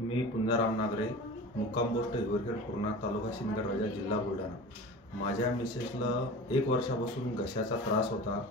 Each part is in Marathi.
मी पुंजाराम नागरे, मुक्काम पोस्ट हिवरखेड, पूर्णा, तालुका सिंदखेड राजा, जिल्हा बुलढाणा। माझ्या मिसेसला 1 वर्षापासून घशाचा त्रास होता।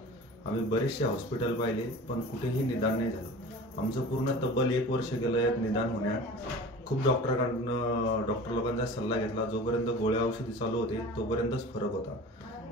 आम्ही बरेचसे हॉस्पिटल पाहिले पण कुठेही निदान नाही झालं। आमचं पूर्ण तब्बल 1 वर्ष गेलं निदान होण्यात। खूप डॉक्टर लोकांचा सल्ला घेतला। जोपर्यंत गोळ्या औषधी चालू होते तोपर्यंतच फरक होता।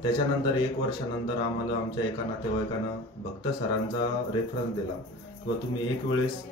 त्याच्यानंतर 1 वर्षानंतर आम्हाला आमच्या एका नातेवाईकानं भक्त सरांचा रेफरन्स दिला किंवा तुम्ही एक वेळेस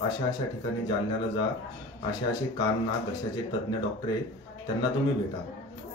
अशा ठिकाणी जालन्याला जा, असे कान नाक घशाचे तज्ज्ञ डॉक्टर आहे, त्यांना तुम्ही भेटा।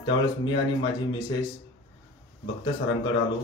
त्यावेळेस मी आणि माझी मिसेस भक्त सरांकडे आलो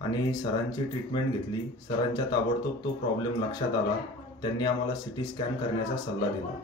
आणि सरांची ट्रीटमेंट घेतली। सरांच्या ताबडतोब तो प्रॉब्लेम लक्षात आला। त्यांनी आम्हाला सिटी स्कॅन करण्याचा सल्ला दिला।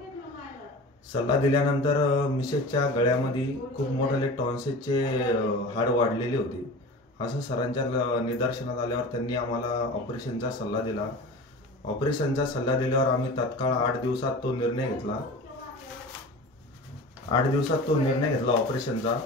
सल्ला दिल्यानंतर मिसेसच्या गळ्यामध्ये खूप मोठे टॉन्सिलचे हाड वाढलेले होते। असं सरांच्या निदर्शनात आल्यावर त्यांनी आम्हाला ऑपरेशनचा सल्ला दिला। ऑपरेशनचा सल्ला दिल्यावर आम्ही तात्काळ 8 दिवसात तो निर्णय घेतला। 8 दिवसात तो निर्णय घेतला ऑपरेशनचा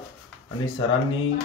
आणि सरांनी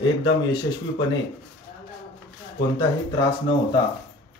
एकदम यशस्वीपणे कोणताही त्रास न होता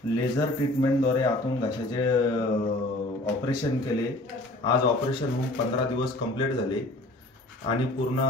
लेझर ट्रीटमेंटद्वारे आतून घशाचे ऑपरेशन केले। आज ऑपरेशन होऊन 15 दिवस कंप्लीट झाले आणि पूर्ण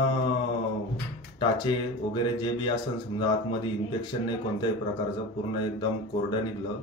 टाचे वगैरे जे बी असेल समजा आतमध्ये इन्फेक्शन नाही कोणत्याही प्रकारचं, पूर्ण एकदम कोरडं निघलं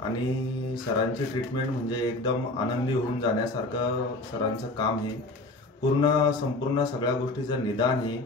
आणि सरांची ट्रीटमेंट म्हणजे एकदम आनंदी होऊन जाण्यासारखं सरांचं काम आहे। संपूर्ण सगळ्या गोष्टीचं निदान आहे।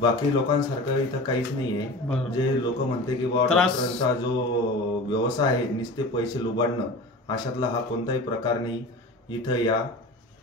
बाकी लोकांसारखं इथं काहीच नाही आहे। जे लोक म्हणते की बाबा डॉक्टरांचा जो व्यवसाय आहे नुसते पैसे लुबाडणं, अशातला हा कोणताही प्रकार नाही। इथं या,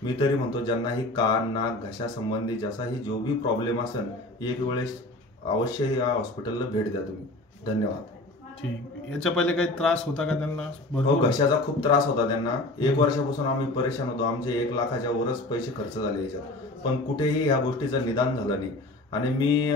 मी तरी म्हणतो ज्यांनाही कान नाक घशा संबंधी जसाही जो भी प्रॉब्लेम असेल एक वेळेस अवश्य या हॉस्पिटलला भेट द्या तुम्ही। धन्यवाद। ठीक, याच्या पहिले काही त्रास होता का त्यांना? हो, घशाचा खूप त्रास होता त्यांना। 1 वर्षापासून आम्ही परेशान होतो। आमचे 1 लाखाच्या वरच पैसे खर्च झाले याच्यात, पण कुठेही या गोष्टीचं निदान झालं नाही। आणि मी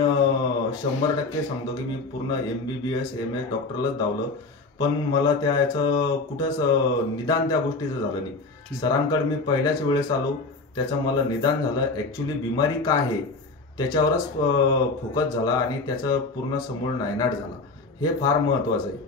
100% सांगतो की मी पूर्ण MBBS MS डॉक्टरलाच धावलं, पण मला याचं कुठंच निदान त्या गोष्टीचं झालं नाही। सरांकडे मी पहिल्याच वेळेस आलो, त्याचं मला निदान झालं। ॲक्च्युली बिमारी काय आहे त्याच्यावरच फोकस झाला आणि त्याचं पूर्ण समूळ नायनाट झाला। हे फार महत्त्वाचं आहे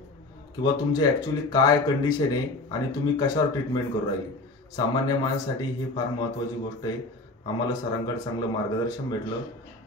किंवा तुमची ॲक्च्युली काय कंडिशन आहे आणि तुम्ही कशावर ट्रीटमेंट करू राहिली। सामान्य माणसासाठी ही फार महत्त्वाची गोष्ट आहे। आम्हाला सरांकडे चांगलं मार्गदर्शन भेटलं।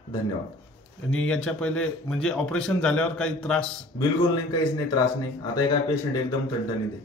धन्यवाद। आणि याच्या पहिले म्हणजे ऑपरेशन झाल्यावर काही त्रास? बिलकुल नाही, काहीच नाही, त्रास नाही। आता काय पेशंट एकदम ठणठणीत आहे।